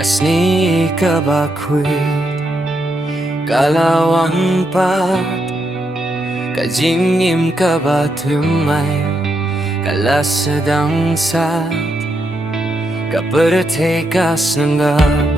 Kasni ka bakui kalawang pat kajingim ka ba tumay kalasadang sat kaperate kas nanggap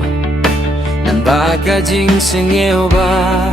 namba kajing sengeu ba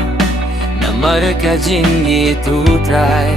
namar kajing itu try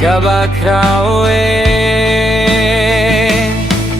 kabakrawe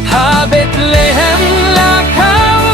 ha Bethlehem lakau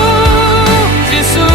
Jisu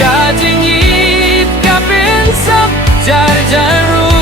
kajing it kapinsap jar jaru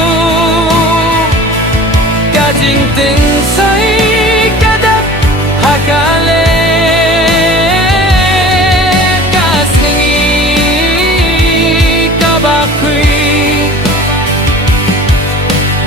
kajing ting say kadap hakale kasningi kabakui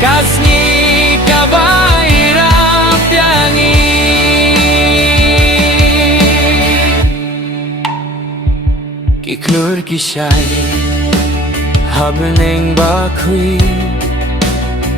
kasni kabairap yangi kiknur kishay habneng bakui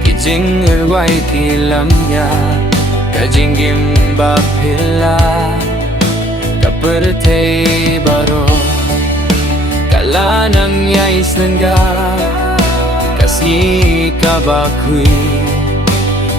kijing erwai tilamnya kajingim bapila kaperte baro kalanang yais nangga kasih kabakui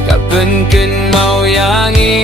kapenken mau yangi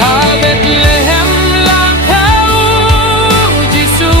ha Bethlehem lakau Jisu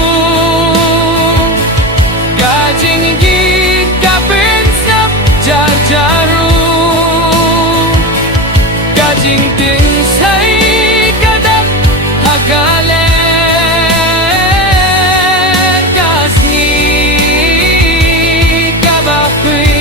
kajing git kapinsap jar jaru kajing ting say kadap hagale kasni kabakui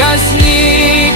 kasni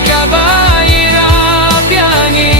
kabairap yangi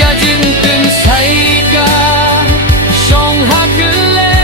kajing tin say ka song hakle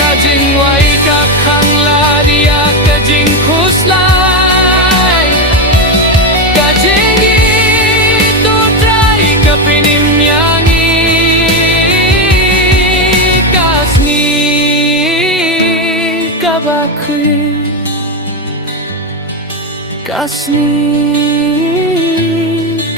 kajing wai ka khangla dia kajing khuslai kajing itu try kapinim yangi kasni kabakui kasni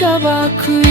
kabakui